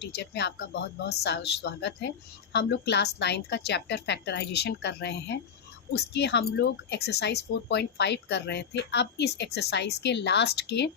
Teacher में आपका बहुत बहुत स्वागत है। हम लोग क्लास 9th का चैप्टर फैक्टराइजेशन कर रहे हैं। उसके हम लोग एक्सरसाइज 4.5 कर रहे थे। अब इस एक्सरसाइज के लास्ट के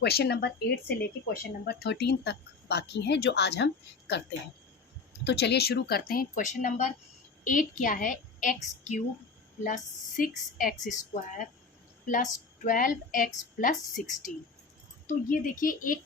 क्वेश्चन नंबर 8 से लेके क्वेश्चन नंबर 13 तक बाकी हैं, जो आज हम करते हैं। तो चलिए शुरू करते हैं। क्वेश्चन नंबर 8 क्या है? x³ + 6x² + 12x + 16। तो ये देखिए, एक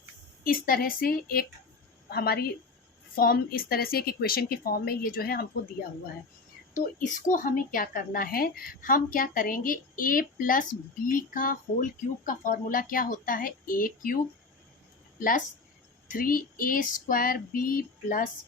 इस तरह से एक हमारी फॉर्म, इस तरह से एक इक्वेशन के फॉर्म में ये जो है हमको दिया हुआ है। तो इसको हमें क्या करना है, हम क्या करेंगे, a + b का होल क्यूब का फॉर्मूला क्या होता है? a³ + 3a² +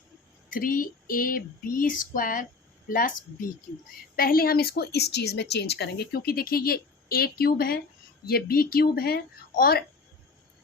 3ab² + b³। पहले हम इसको इस चीज़ में चेंज करेंगे, क्योंकि देखिए ये a³ है, ये b³ है, और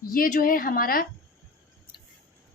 ये जो है हमारा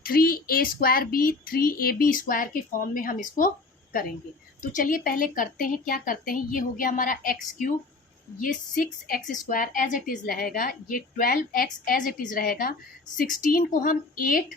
3a² 3ab² के फॉर्म में हम इसको करेंगे। तो चलिए पहले करते हैं, क्या करते हैं। ये हो गया हमारा x³, ये 6x² एज इट इज़ रहेगा, ये 12x एज इट इज़ रहेगा, 16 को हम 8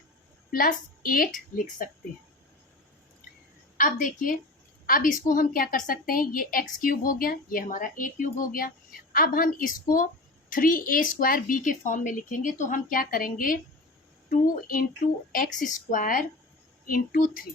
+ 8 लिख सकते हैं। अब देखिए, अब इसको हम क्या कर सकते हैं, ये x³ हो गया, ये हमारा a³ हो गया। अब हम इसको 3a² b के फॉर्म में लिखेंगे, तो हम क्या करेंगे, 2 × x² × 3।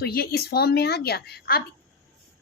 तो ये इस फॉर्म में आ गया। अब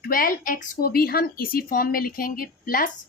12x को भी हम इसी फॉर्म में लिखेंगे, प्लस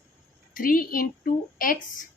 3 × x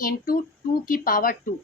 × 2⁻²,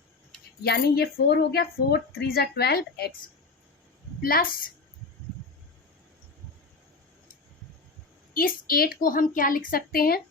यानी ये 4 हो गया, 4 × 3 = 12x, प्लस इस 8 को हम क्या लिख सकते हैं,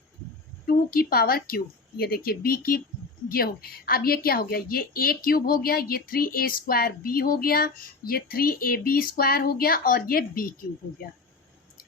2⁻³ ये देखिए b की ये हो। अब ये क्या हो गया, ये a³ हो गया, ये 3a² b हो गया, ये 3ab² हो गया, और ये b³ हो गया।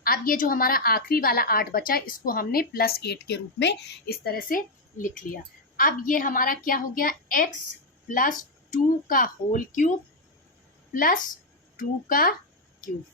अब ये जो हमारा आखिरी वाला 8 बचा, इसको हमने +8 के रूप में इस तरह से लिख लिया। अब ये हमारा क्या हो गया, x + 2 का होल क्यूब + 2 का क्यूब।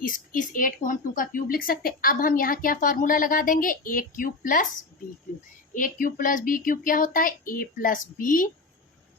इस 8 को हम 2 का क्यूब लिख सकते हैं। अब हम यहाँ क्या फार्मूला लगा देंगे, a³ + b³। a³ + b³ क्या होता है, a + b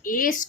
a² -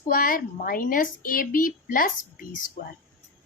ab + b²।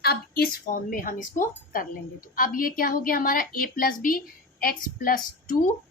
अब इस फॉर्म में हम इसको कर लेंगे। तो अब ये क्या हो गया हमारा, a + b x + 2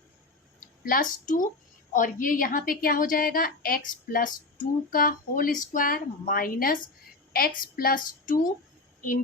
+ 2, और ये यहाँ पे क्या हो जाएगा, x + 2 का होल स्क्वायर माइनस x + 2 ×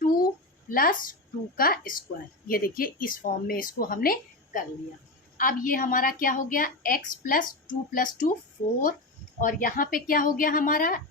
2 + 2 का स्क्वायर। ये देखिए इस फॉर्म में इसको हमने कर लिया। अब ये हमारा क्या हो गया, x + 2 + 2 4, और यहाँ पे क्या हो गया हमारा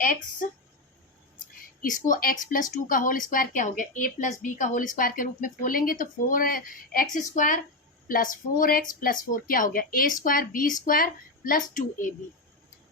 x, इसको x + 2 का होल स्क्वायर क्या हो गया, a + b का होल स्क्वायर के रूप में खोलेंगे तो 4x² + 4x + 4 क्या हो गया, a² b² + 2ab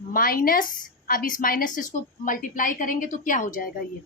माइनस, अब इस माइनस से इसको मल्टीप्लाई करेंगे तो क्या हो जाएगा, ये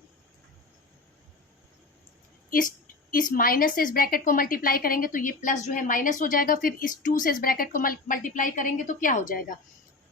इस माइनस से इस ब्रैकेट को मल्टीप्लाई करेंगे तो ये प्लस जो है माइनस हो जाएगा, फिर इस 2 से इस ब्रैकेट को मल्टीप्लाई करेंगे तो क्या हो जाएगा,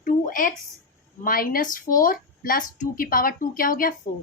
2x - 4 + 2⁻² क्या हो गया, 4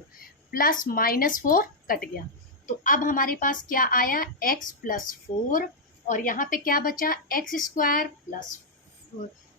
प्लस -4 कट गया। तो अब हमारे पास क्या आया, x + 4, और यहाँ पे क्या बचा, x² प्लस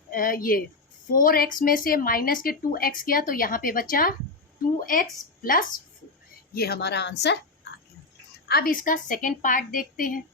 ये 4x में से माइनस के 2x गया, तो यहाँ पे बचा 2x + 4। ये हमारा आंसर आ गया। अब इसका सेकेंड पार्ट देखते हैं।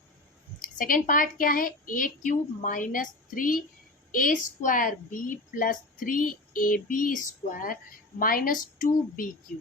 सेकेंड पार्ट क्या है, a³ - 3a² b + 3ab² - 2b³।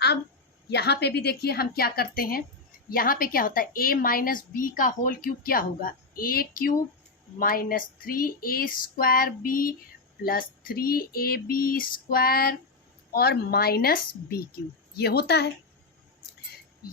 अब यहाँ पे भी देखिए हम क्या करते हैं, यहाँ पे क्या होता है, a - b का होल क्यूब क्या होगा, a³ - 3a² b + 3ab² और -b³, ये होता है।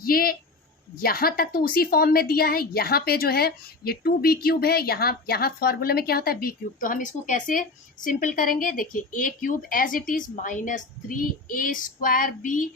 ये यहाँ तक तो उसी फॉर्म में दिया है, यहाँ पे जो है ये 2b³ है, यहाँ फॉर्मूले में क्या होता है, b³। तो हम इसको कैसे सिंपल करेंगे, देखिए a³ as it is -3a² b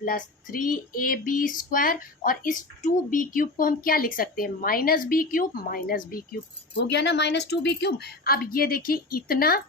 + 3ab² और इस 2b³ को हम क्या लिख सकते हैं, -b³ -b³ हो गया ना, -2b³। अब ये देखिए इतना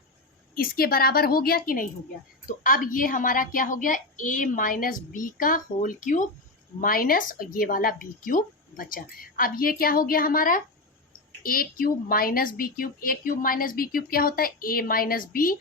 इसके बराबर हो गया कि नहीं हो गया। तो अब ये हमारा क्या हो गया, a - b का होल क्यूब माइनस ये वाला b³ बचा। अब ये क्या हो गया हमारा, a³ - b³, a³ - b³ क्या होता है, a - b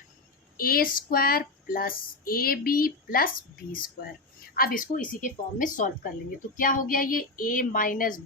A square plus A B plus B square. अब इसको इसी के फॉर्म में सॉल्व कर लेंगे तो क्या हो गया, ये ए माइनस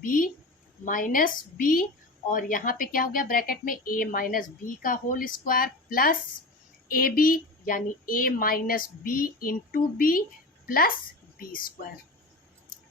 बी और यहाँ पे क्या हो गया ब्रैकेट में ए माइनस बी का होल स्क्वायर प्लस ए बी यानी a minus b into b plus B square.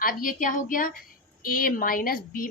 अब ये क्या हो गया, ए माइनस बी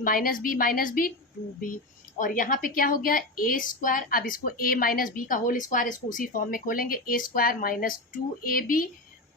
2b और यहाँ पे क्या हो गया ए स्क्वायर। अब इसको ए माइनस बी का होल स्क्वायर इसको उसी फॉर्म में खोलेंगे, a square minus 2ab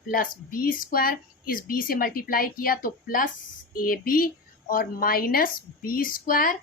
plus B square, इस बी से मल्टीप्लाई किया तो प्लस ए बी और minus B square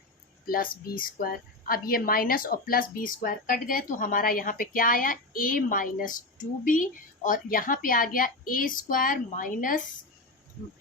plus B square. अब ये माइनस और प्लस बी स्क्वायर कट गए तो हमारा यहाँ पे क्या आया, ए माइनस 2b और यहाँ पे आ गया a square minus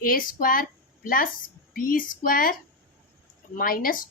a square plus B square minus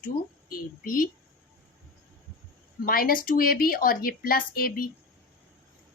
2ab और ये प्लस ए बी।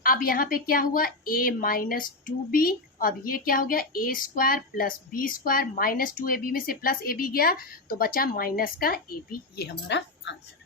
अब यहाँ पे क्या हुआ, a माइनस 2b, अब ये क्या हो गया a square plus B square minus 2ab में से प्लस ए बी गया तो बचा माइनस का ए बी। ये हमारा आंसर है।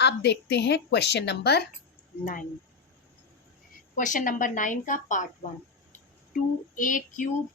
अब देखते हैं क्वेश्चन नंबर 9। क्वेश्चन नंबर 9 का part 1, 2a cube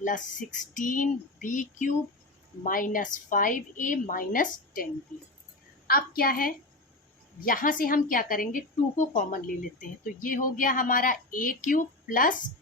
plus 16b cube minus 5a minus 10b। अब क्या है, यहाँ से हम क्या करेंगे, 2 को कॉमन ले लेते हैं तो ये हो गया हमारा a cube plus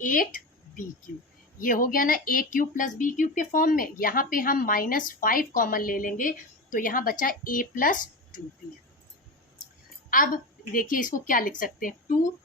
8b cube. ये हो गया ना a cube plus b cube के फॉर्म में। यहाँ पे हम माइनस 5 कॉमन ले लेंगे तो यहाँ बचा a प्लस 2b। अब देखिए इसको क्या लिख सकते हैं, 2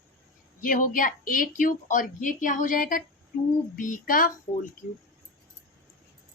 ये हो गया a क्यूब और ये क्या हो जाएगा 2b का होल क्यूब।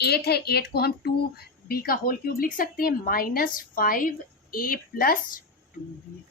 8 है, 8 को हम 2b का होल क्यूब लिख सकते हैं माइनस 5a प्लस 2b।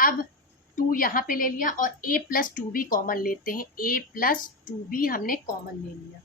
अब 2 यहाँ पे ले लिया और a प्लस 2b कॉमन लेते हैं, a प्लस 2b हमने कॉमन ले लिया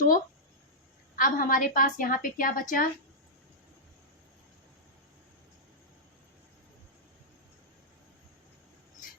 तो अब हमारे पास यहाँ पे क्या बचा,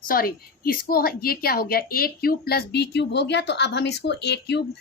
सॉरी इसको ये क्या हो गया a cube plus b cube हो गया तो अब हम इसको a cube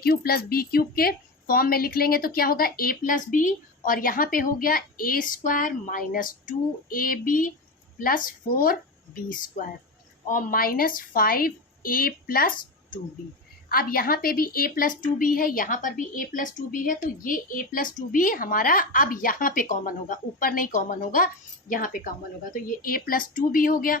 plus b cube के फॉर्म में लिख लेंगे तो क्या होगा a प्लस b और यहाँ पे हो गया a square minus 2ab plus 4b square और माइनस 5a प्लस 2b। अब यहाँ पे भी a प्लस 2b है, यहाँ पर भी a प्लस 2b है तो ये a प्लस 2b हमारा अब यहाँ पे कॉमन होगा, ऊपर नहीं कॉमन होगा, यहाँ पे कॉमन होगा तो ये a प्लस 2b हो गया।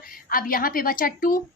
अब यहाँ पे बचा 2,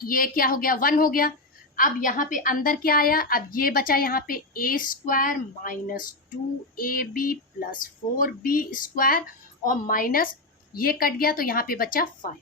ये क्या हो गया 1 हो गया। अब यहाँ पे अंदर क्या आया, अब ये बचा यहाँ पे a square minus 2ab plus 4b square और माइनस ये कट गया तो यहाँ पे बचा 5।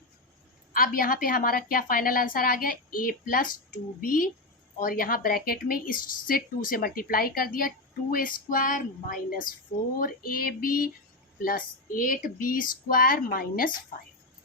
अब यहाँ पे हमारा क्या फाइनल आंसर आ गया, a प्लस 2b और यहाँ ब्रैकेट में इससे 2 से मल्टीप्लाई कर दिया, 2a square minus 4ab plus 8b square minus 5।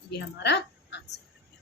ये हमारा आंसर आ गया।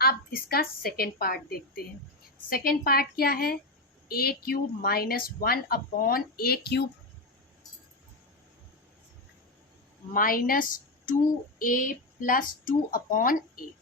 अब इसका सेकेंड पार्ट देखते हैं। सेकेंड पार्ट क्या है, a cube minus 1 upon a cube minus 2a plus 2 upon a।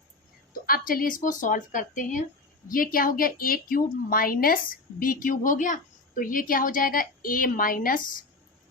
तो अब चलिए इसको सॉल्व करते हैं। ये क्या हो गया a cube minus b cube हो गया तो ये क्या हो जाएगा a माइनस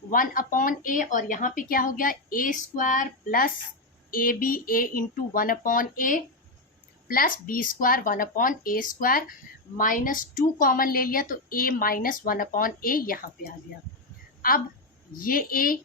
1 अपॉन a और यहाँ पे क्या हो गया a square plus A B a into 1 upon a plus b square 1 upon a square minus 2 common ले लिया तो a माइनस 1 अपॉन a यहाँ पे आ गया। अब ये a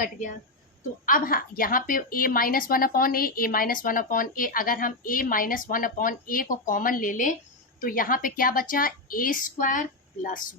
कट गया तो अब यहाँ पे a minus 1 upon a minus 1 upon a, अगर हम a माइनस 1 अपॉन a को कॉमन ले लें तो यहाँ पे क्या बचा a square plus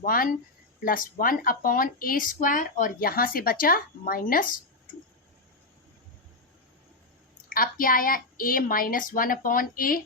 1 upon a square और यहाँ से बचा माइनस 2। अब क्या आया a माइनस 1 अपॉन a,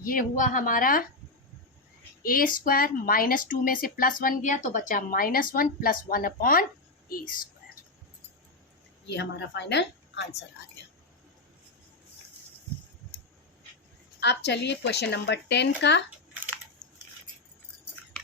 ये हुआ हमारा a स्क्वायर माइनस 2 में से प्लस 1 गया तो बचा minus 1 plus 1 upon a square. ये हमारा फाइनल आंसर आ गया। अब चलिए क्वेश्चन नंबर 10 का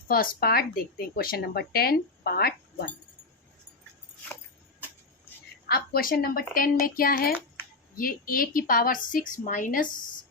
फर्स्ट पार्ट देखते हैं। Question number 10 part 1। अब क्वेश्चन नंबर 10 में क्या है, ये a की पावर 6 माइनस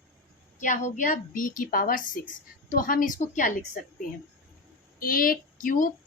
क्या हो गया b की पावर 6 तो हम इसको क्या लिख सकते हैं, a क्यूब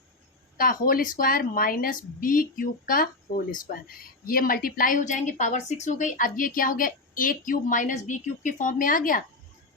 का whole square minus B cube का होल स्क्वायर, ये मल्टीप्लाई हो जाएंगे, पावर 6 हो गई। अब ये क्या हो गया, ए क्यूब माइनस बी क्यूब के फॉर्म में आ गया,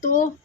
तो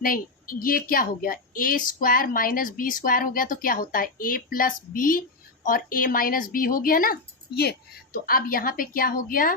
नहीं, ये क्या हो गया, a square minus B square हो गया, तो क्या होता है ए प्लस बी और ए माइनस बी हो गया ना ये। तो अब यहाँ पे क्या हो गया,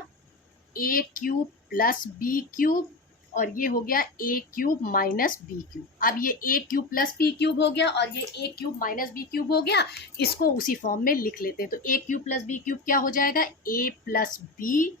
ए क्यूब प्लस बी क्यूब, और ये हो गया ए क्यूब माइनस बी क्यूब। अब ये a cube plus b cube हो गया और ये a cube minus B cube हो गया, इसको उसी फॉर्म में लिख लेते हैं। तो a cube plus b cube क्या हो जाएगा, a plus b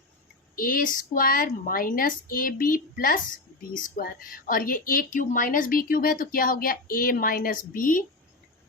a square minus a B plus B square, और ये a cube minus B cube है तो क्या हो गया, a minus b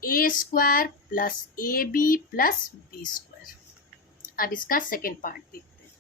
a square plus A B plus B square. अब इसका सेकेंड पार्ट देखते हैं।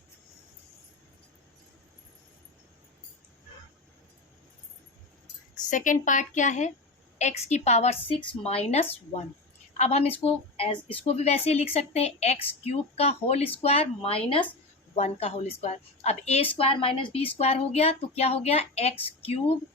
सेकेंड पार्ट क्या है, x की पावर 6 माइनस 1। अब हम इसको भी वैसे ही लिख सकते हैं, एक्स क्यूब का होल स्क्वायर माइनस 1 का होल स्क्वायर। अब ए स्क्वायर माइनस बी स्क्वायर हो गया तो क्या हो गया, एक्स क्यूब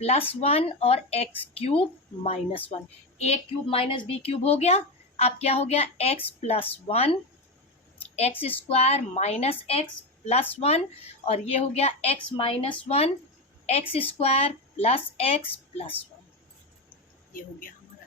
प्लस 1 और एक्स क्यूब माइनस 1। ए क्यूब माइनस बी क्यूब हो गया, अब क्या हो गया, x plus 1 x square minus x plus 1, और ये हो गया x minus 1 x square plus x plus 1, ये हो गया हमारा।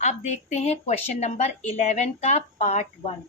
अब देखते हैं क्वेश्चन नंबर 11 का पार्ट 1।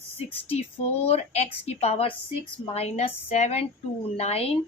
64 एक्स की पावर 6 माइनस 729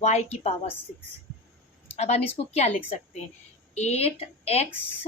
वाई की पावर 6। अब हम इसको क्या लिख सकते हैं, 8x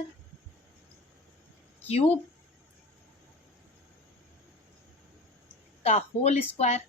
क्यूब का होल स्क्वायर,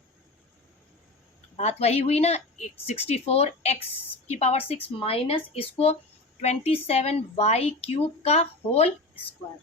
बात वही हुई ना, 64 एक्स की पावर 6 माइनस इसको 27 वाई क्यूब का होल स्क्वायर।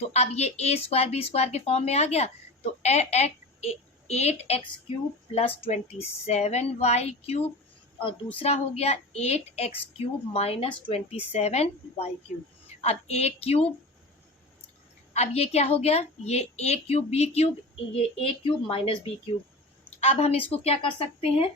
तो अब ये ए स्क्वायर बी स्क्वायर के फॉर्म में आ गया, तो 8x cube plus 27 Y cube, और दूसरा हो गया 8x cube minus 27 Y cube. अब ए क्यूब, अब ये क्या हो गया, ये ए क्यूब बी क्यूब, ये a cube minus B cube. अब हम इसको क्या कर सकते हैं,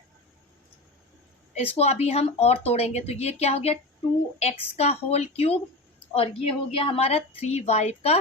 इसको अभी हम और तोड़ेंगे, तो ये क्या हो गया, 2x का होल क्यूब, और ये हो गया हमारा 3y का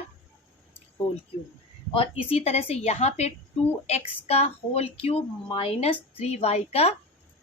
होल क्यूब, और इसी तरह से यहाँ पे 2x का होल क्यूब माइनस 3y का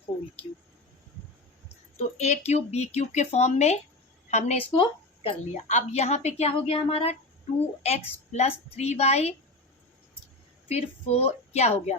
होल क्यूब। तो ए क्यूब बी क्यूब के फॉर्म में हमने इसको कर लिया। अब यहाँ पे क्या हो गया हमारा, 2x प्लस 3y, फिर 4 क्या हो गया,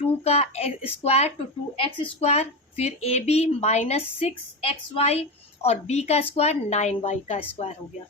2 का स्क्वायर तो 2x स्क्वायर, फिर ए बी माइनस 6xy, और b का स्क्वायर 9y का स्क्वायर हो गया।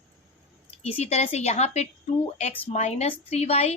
इसी तरह से यहाँ पे 2x माइनस 3y,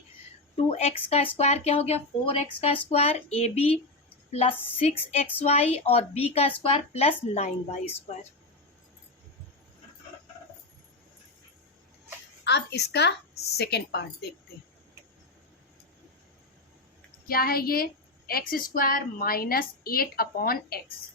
2x का स्क्वायर क्या हो गया, 4x का square, A B plus 6xy, और b का स्क्वायर प्लस 9y स्क्वायर। अब इसका सेकेंड पार्ट देखते हैं, क्या है ये, एक्स स्क्वायर माइनस 8/x।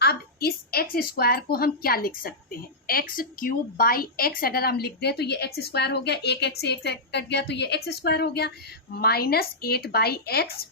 अब इस एक्स स्क्वायर को हम क्या लिख सकते हैं, एक्स क्यूब बाई एक्स अगर हम लिख दें तो ये एक्स स्क्वायर हो गया, एक एक्स से एक कट गया तो ये एक्स स्क्वायर हो गया, minus 8/x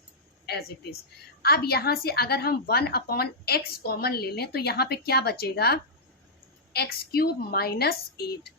as it is. अब यहाँ से अगर हम 1/x कॉमन ले लें तो यहाँ पे क्या बचेगा, एक्स क्यूब माइनस 8।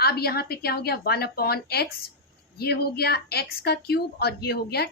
अब यहाँ पे क्या हो गया, 1/x, ये हो गया x का क्यूब, और ये हो गया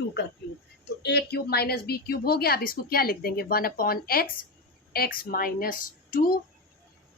2 का क्यूब, तो a cube minus b cube हो गया। अब इसको क्या लिख देंगे, 1/x, x minus 2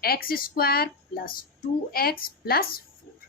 x square plus 2x plus 4।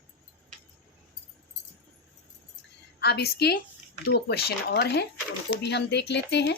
अब इसके 2 क्वेश्चन और हैं, उनको भी हम देख लेते हैं।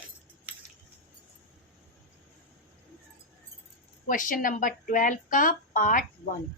क्वेश्चन नंबर 12 का पार्ट 1।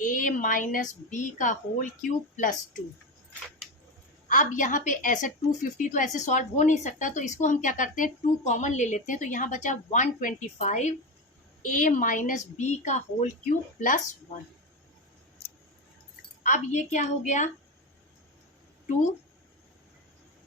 a माइनस बी का होल क्यूब प्लस 2। अब यहाँ पे ऐसा 250 तो ऐसे सॉल्व हो नहीं सकता, तो इसको हम क्या करते हैं, 2 कॉमन ले लेते हैं, तो यहाँ बचा 125 a माइनस बी का होल क्यूब प्लस 1। अब ये क्या हो गया, 2,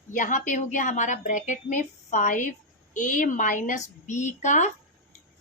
यहाँ पे हो गया हमारा ब्रैकेट में 5a माइनस बी का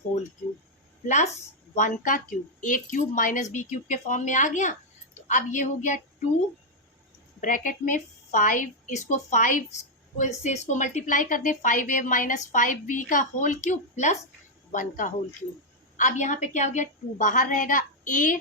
होल क्यूब प्लस 1 का क्यूब, ए क्यूब माइनस बी क्यूब के फॉर्म में आ गया। तो अब ये हो गया 2 ब्रैकेट में 5, इसको 5 से इसको मल्टीप्लाई कर दें, 5a माइनस 5b का होल क्यूब प्लस 1 का होल क्यूब। अब यहाँ पे क्या हो गया, 2 बाहर रहेगा, ये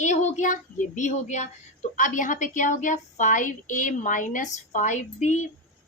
a हो गया, ये b हो गया। तो अब यहाँ पे क्या हो गया, 5a माइनस 5b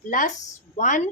प्लस 1,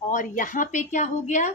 और यहाँ पे क्या हो गया,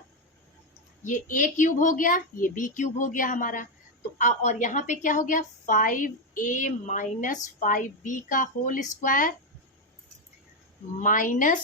ये a क्यूब हो गया, ये b क्यूब हो गया हमारा। तो और यहाँ पे क्या हो गया, 5a माइनस 5b का whole square minus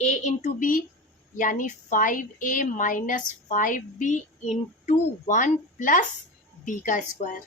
a into B, यानी 5a minus 5b into 1 plus b का स्क्वायर।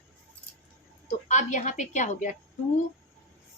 तो अब यहाँ पे क्या हो गया, 2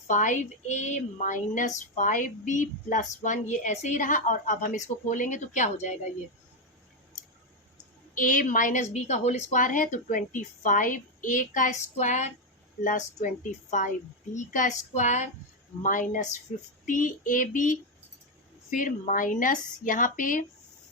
5a माइनस 5b प्लस 1, ये ऐसे ही रहा। और अब हम इसको खोलेंगे तो क्या हो जाएगा, ये a माइनस b का होल स्क्वायर है, तो 25a का स्क्वायर प्लस 25b का स्क्वायर माइनस 50ab, फिर माइनस यहाँ पे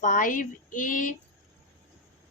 5a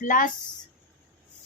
प्लस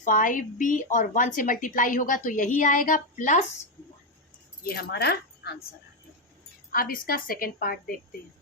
5b और 1 से मल्टीप्लाई होगा तो यही आएगा प्लस 1। ये हमारा आंसर आ गया। अब इसका सेकंड पार्ट देखते हैं।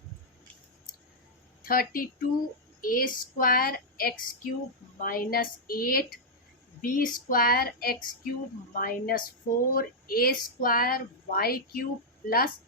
32a square X cube minus 8b square X cube minus 4a square Y cube plus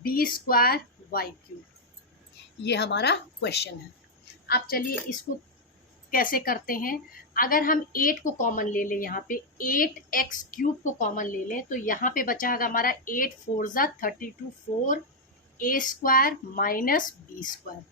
b square Y cube, ये हमारा क्वेश्चन है। अब चलिए इसको कैसे करते हैं। अगर हम 8 को कॉमन ले लें, यहाँ पे 8x क्यूब को कॉमन ले लें, तो यहाँ पे बचा होगा हमारा 8 4 ज़ा 32, 4a square minus b square,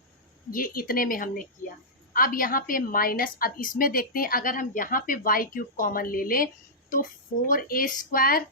ये इतने में हमने किया। अब यहाँ पे माइनस, अब इसमें देखते हैं, अगर हम यहाँ पे y क्यूब कॉमन ले लें तो 4a square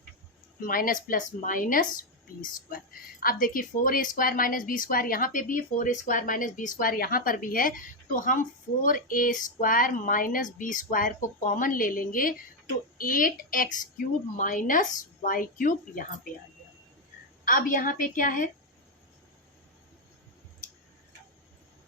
minus plus minus B square. अब देखिए 4a square minus B square यहाँ पे भी है, 4a square minus B square यहाँ पर भी है, तो हम 4a square minus B square को कॉमन ले लेंगे तो 8x cube minus Y cube यहाँ पे आ गया। अब यहाँ पे क्या है,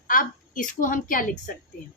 अब इसको हम क्या लिख सकते हैं,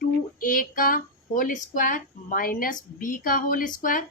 2a का होल स्क्वायर माइनस b का होल स्क्वायर,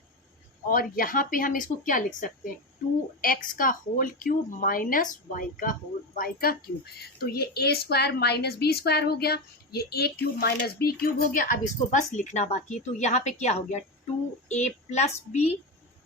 और यहाँ पे हम इसको क्या लिख सकते हैं, 2x का होल क्यूब माइनस y का क्यूब। तो ये a square minus b square हो गया, ये a cube minus b cube हो गया। अब इसको बस लिखना बाकी है, तो यहाँ पे क्या हो गया, 2a प्लस b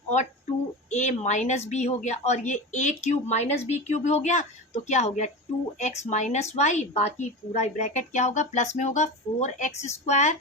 और 2a माइनस b हो गया, और ये a cube minus b cube हो गया, तो क्या हो गया 2x माइनस वाई, बाकी पूरा ब्रैकेट क्या होगा, प्लस में होगा 4x square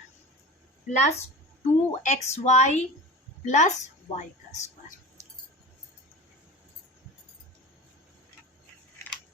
plus 2xy plus y का स्क्वायर।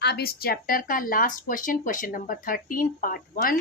अब इस चैप्टर का last question, question number 13 part 1,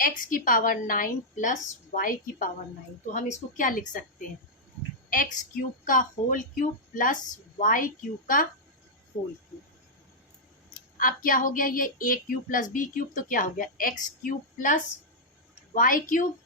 x की पावर 9 प्लस y की पावर 9, तो हम इसको क्या लिख सकते हैं, x क्यूब का whole cube plus y cube का होल क्यूब। अब क्या हो गया, ये a cube plus b cube, तो क्या हो गया x cube plus y cube,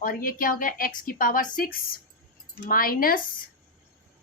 और ये क्या हो गया x की power 6 minus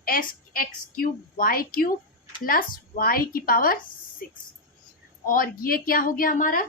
x cube y cube plus y की पावर 6, और ये क्या हो गया हमारा,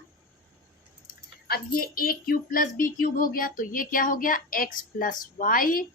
अब ये a cube plus b cube हो गया, तो ये क्या हो गया x प्लस वाई,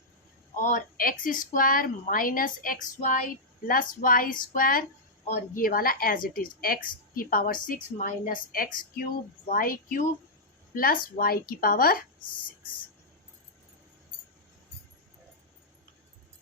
और x square minus X Y plus Y square, और ये वाला एज इट इज x की power 6 minus X cube Y cube plus y की पावर 6।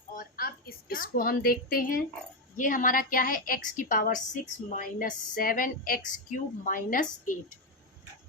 और अब इसको हम देखते हैं, ये हमारा क्या है, x की power 6 minus 7x cube minus 8।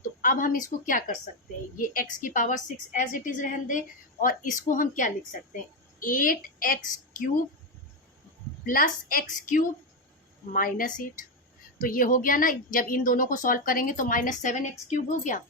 तो अब हम इसको क्या कर सकते हैं, ये x की पावर 6 एज इट इज रहने दें, और इसको हम क्या लिख सकते हैं, 8x cube plus x cube minus 8। तो ये हो गया ना, जब इन दोनों को सॉल्व करेंगे तो माइनस 7x क्यूब हो गया।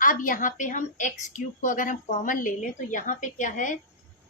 अब यहाँ पे हम x क्यूब को अगर हम कॉमन ले लें तो यहाँ पे क्या है,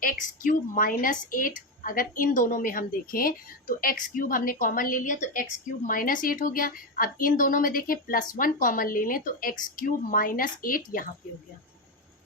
x क्यूब माइनस 8, अगर इन दोनों में हम देखें तो x क्यूब हमने कॉमन ले लिया तो x क्यूब माइनस 8 हो गया। अब इन दोनों में देखें +1 कॉमन ले लें तो x क्यूब माइनस 8 यहाँ पे हो गया।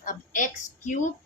अब x क्यूब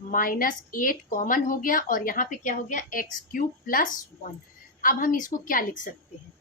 माइनस 8 कॉमन हो गया, और यहाँ पे क्या हो गया, x क्यूब प्लस 1। अब हम इसको क्या लिख सकते हैं,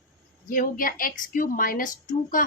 ये हो गया x क्यूब माइनस 2 का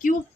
क्यूब,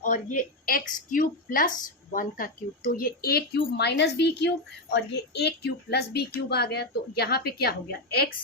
और ये x क्यूब प्लस 1 का क्यूब, तो ये a cube minus B cube और ये a cube plus b cube आ गया। तो यहाँ पे क्या हो गया, x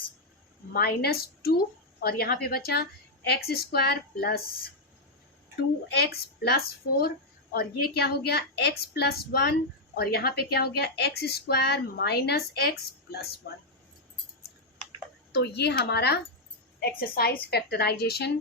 माइनस 2 और यहाँ पे बचा x square plus 2x plus 4 और ये क्या हो गया x प्लस 1 और यहाँ पे क्या हो गया x square minus x plus 1। तो ये हमारा एक्सरसाइज फैक्टराइजेशन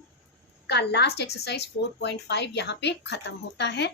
का लास्ट एक्सरसाइज 4.5 यहाँ पे ख़त्म होता है।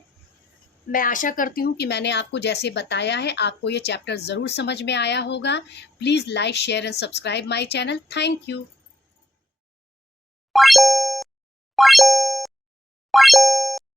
मैं आशा करती हूँ कि मैंने आपको जैसे बताया है आपको ये चैप्टर ज़रूर समझ में आया होगा। Please like, share and subscribe my channel. Thank you.